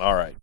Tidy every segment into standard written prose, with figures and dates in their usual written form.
All right.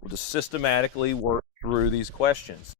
We'll just systematically work through these questions.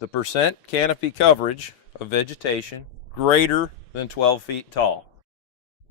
The percent canopy coverage of vegetation greater than 12 feet tall.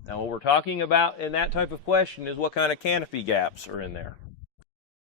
Now, what we're talking about in that type of question is what kind of canopy gaps are in there.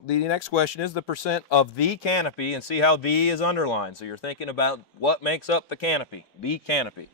The next question is the percent of the canopy, and see how the is underlined. So you're thinking about what makes up the canopy. The canopy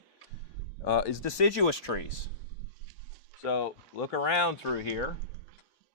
is deciduous trees. So look around through here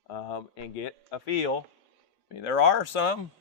and get a feel. I mean, there are some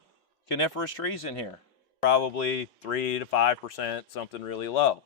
coniferous trees in here, probably 3 to 5%, something really low.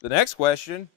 The next question,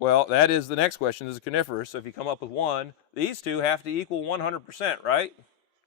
well, that is the next question, is coniferous. So if you come up with one, these two have to equal 100%, right?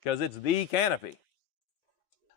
Because it's the canopy.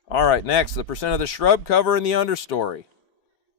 All right, next, the percent of the shrub cover in the understory.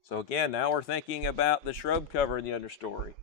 So again, now we're thinking about the shrub cover in the understory.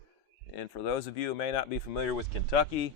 And for those of you who may not be familiar with Kentucky,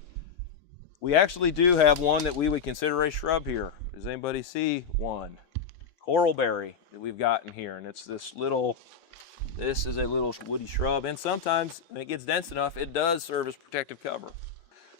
we actually do have one that we would consider a shrub here. Does anybody see one? Coralberry that we've gotten here, and it's this is a little woody shrub, and sometimes when it gets dense enough, it does serve as protective cover.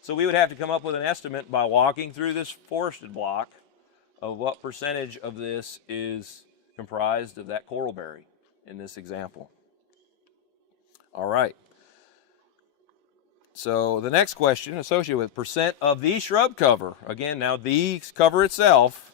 So we would have to come up with an estimate by walking through this forested block of what percentage of this is comprised of that coralberry in this example. All right. So the next question associated with percent of the shrub cover. Again, now the cover itself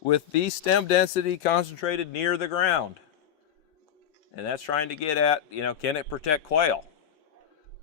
with the stem density concentrated near the ground. And that's trying to get at, can it protect quail?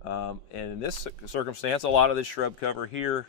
And in this circumstance, a lot of this shrub cover here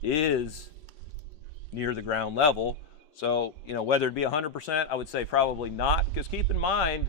is near the ground level. So, whether it be 100%, I would say probably not, because keep in mind,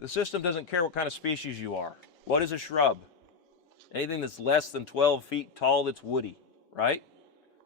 the system doesn't care what kind of species you are. What is a shrub? Anything that's less than 12 feet tall that's woody, right?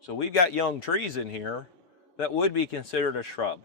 So we've got young trees in here that would be considered a shrub.